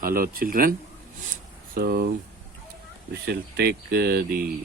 Hello children. So we shall take the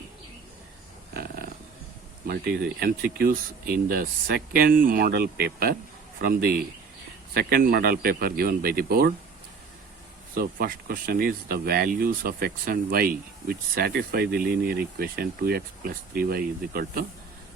multi MCQs in the second model paper from the second model paper given by the board. So first question is the values of x and y which satisfy the linear equation 2x plus 3y is equal to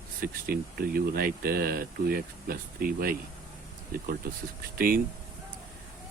16. To you write 2x plus 3y is equal to 16.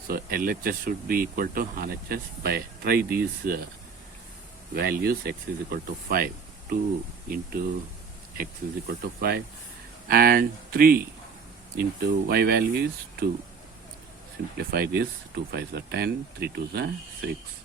So LHS should be equal to RHS. By try these values, x is equal to 5. 2 into x is equal to 5 and 3 into y value is 2. Simplify this, 2 5s are 10, 3 2s are 6.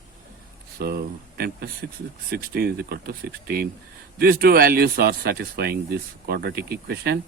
So 10 plus 6 is 16 is equal to 16. These two values are satisfying this quadratic equation.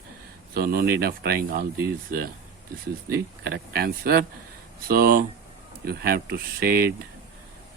So no need of trying all these. This is the correct answer. So you have to shade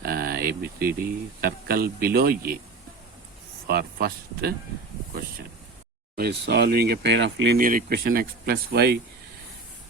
ABCD circle below A for first question. By solving a pair of linear equation x plus y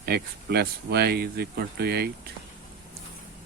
is equal to 8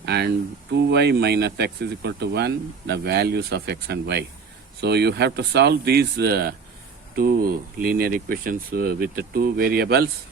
and 2y minus x is equal to 1, the values of x and y. So you have to solve these two linear equations with the two variables.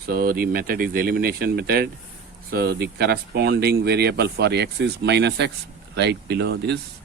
So the method is elimination method. So the corresponding variable for x is minus x right below this,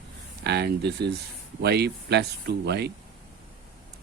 and this is y plus 2y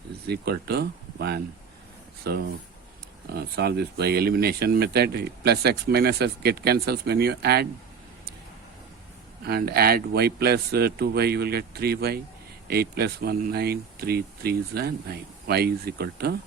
is equal to 1. So solve this by elimination method. Plus x minus x get cancels when you add, and add y plus 2y, you will get 3y. 8 plus 1 9, 3 3 is 9. Y is equal to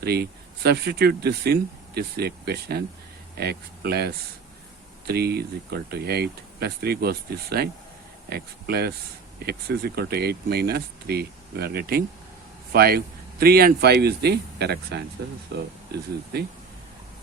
3. Substitute this in this equation. X plus 3 is equal to 8 plus 3 goes this side. X plus x is equal to 8 minus 3. We are getting 5. 3 and 5 is the correct answer. So this is the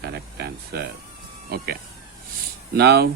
correct answer. Okay. Now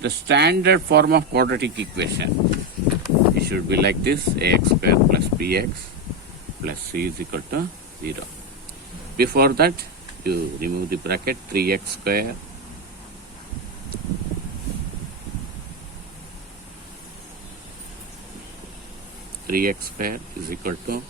the standard form of quadratic equation, it should be like this: ax square plus bx plus c is equal to 0. Before that, you remove the bracket. 3x square is equal to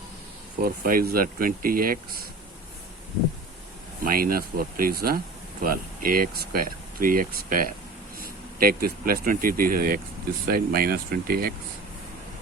4 5s are 20x minus 4 3s are 12. Ax square, 3x square. Take this plus 20 this side, minus 20x.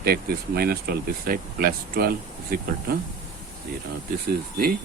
Take this minus 12 this side, plus 12 is equal to 0. This is the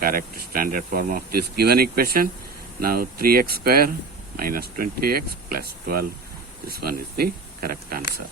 correct standard form of this given equation. Now 3x square minus 20x plus 12. This one is the correct answer.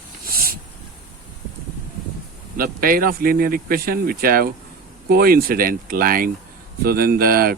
The pair of linear equation which have coincident line. So then the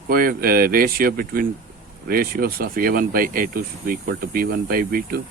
ratio between ratios of A1 by A2 should be equal to B1 by B2.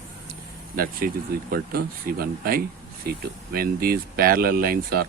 That sheet is equal to C1 by C2. When these parallel lines are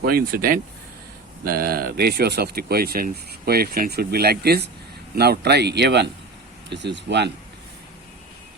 coincident, the ratios of the coefficients should be like this. Now try A1. This is 1.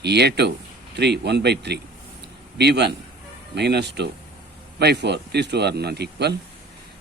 A2, 3, 1 by 3. B1, minus 2 by 4. These two are not equal.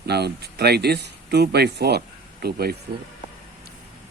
Now try this. 2 by 4. 2 by 4.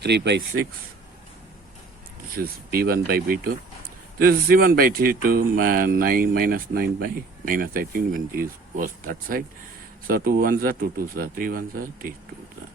3 by 6. This is B1 by B2. This is C1 by T2, 9 minus 9 by minus 18 when these goes that side. So 2 1s are 2 2s are 3 1s are 3 2s are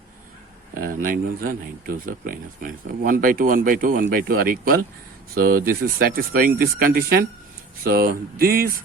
9 1s are 9 2s are minus minus 1 by 2 1 by 2 1 by 2 are equal. So this is satisfying this condition. So these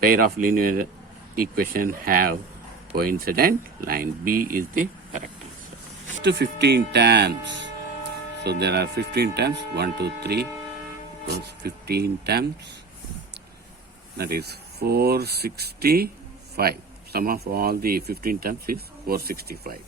pair of linear equation have coincident line. B is the correct answer. To 15 terms. So there are 15 terms. 1 2 3. Those 15 terms. That is 465. Sum of all the 15 terms is 465.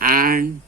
And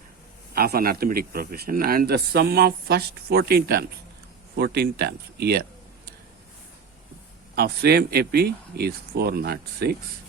of an arithmetic progression, and the sum of first 14 terms here of same AP is 406.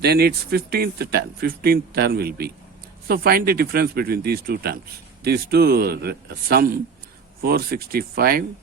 Then its 15th term will be. So find the difference between these two terms. These two sum 465,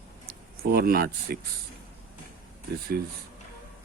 406. This is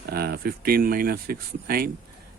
15 minus 6, 9.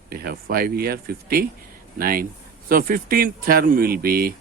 We have 5 here, 59. So 15th term will be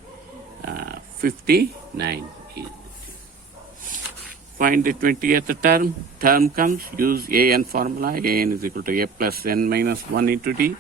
59. Find the 20th term. Term comes, use an formula. An is equal to a plus n minus 1 into d.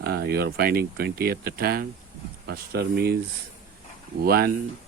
You are finding 20th term. First term is 1.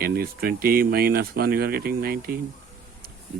N is 20 minus 1, you are getting 19.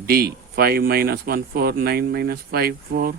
D, 5 minus 1, 4, 9 minus 5, 4.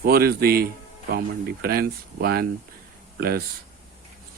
4 is the common difference. 1 plus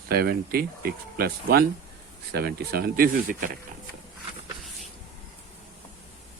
76 plus 1, 77. This is the correct answer.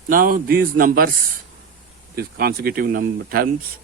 Now these numbers, these consecutive number terms,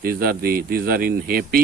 these are in AP.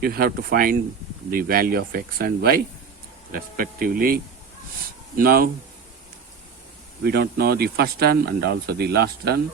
You have to find the value of x and y respectively. Now we don't know the first term and also the last term,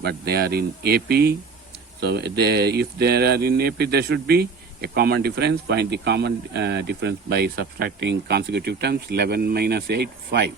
but they are in AP. So if they are in AP, there should be a common difference. Find the common difference by subtracting consecutive terms. 11 minus 8, 5.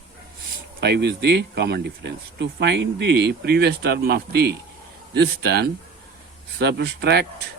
5 is the common difference. To find the previous term of this term, subtract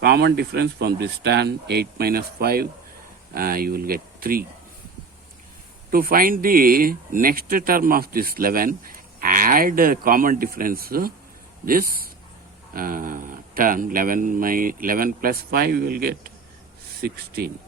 common difference from this term. 8 minus 5, you will get 3. To find the next term of this 11, add common difference this term. 11 plus 5, you will get 16.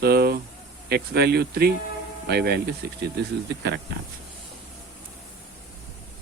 So x value 3, y value 16. This is the correct answer.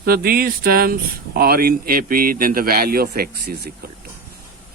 So these terms are in AP, then the value of x is equal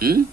to.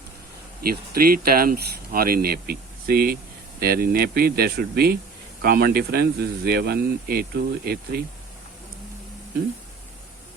If 3 terms are in AP, see, they are in AP, there should be common difference. This is A1, A2, A3.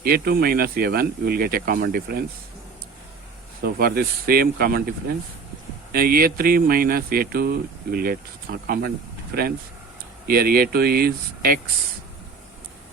A2 minus A1, you will get a common difference. So for this same common difference, A3 minus A2, you will get a common difference. Here A2 is x,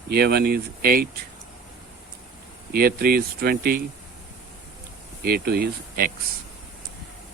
A1 is 8, A3 is 20, A2 is x.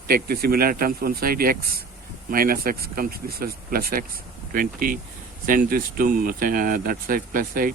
Take the similar terms one side, x minus x comes this as plus x, 20, send this to that side plus 8.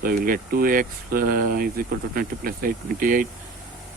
So you will get 2x is equal to 20 plus 8, 28.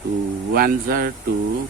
2 1s are 2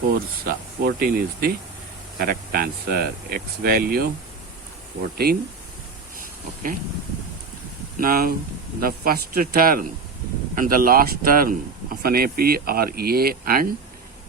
4s are 14 is the correct answer. X value 14. Okay. Now the first term and the last term of an AP are A and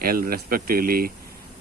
L respectively.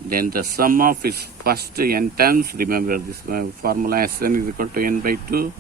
Then the sum of its first n terms, remember this formula, Sn is equal to n by 2,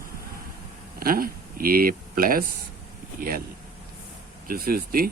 A plus L. This is the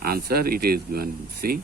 answer. It is given C.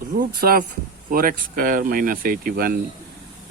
Roots of 4x square minus 81,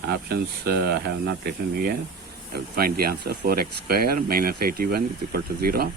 options I have not written here. I will find the answer. 4x square minus 81 is equal to 0.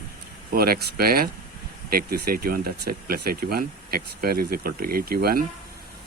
4x square, take this 81, that's it, plus 81. X square is equal to 81.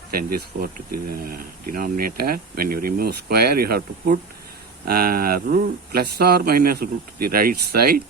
Send this 4 to the denominator. When you remove square, you have to put root plus or minus root to the right side.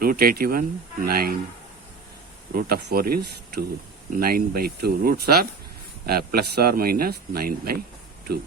Root 81, 9. Root of 4 is 2. 9 by 2. Roots are plus or minus 9 by 2.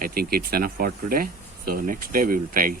I think it's enough for today. So next day we will try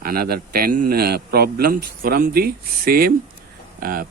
another 10 problems from the same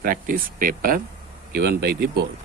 practice paper given by the board.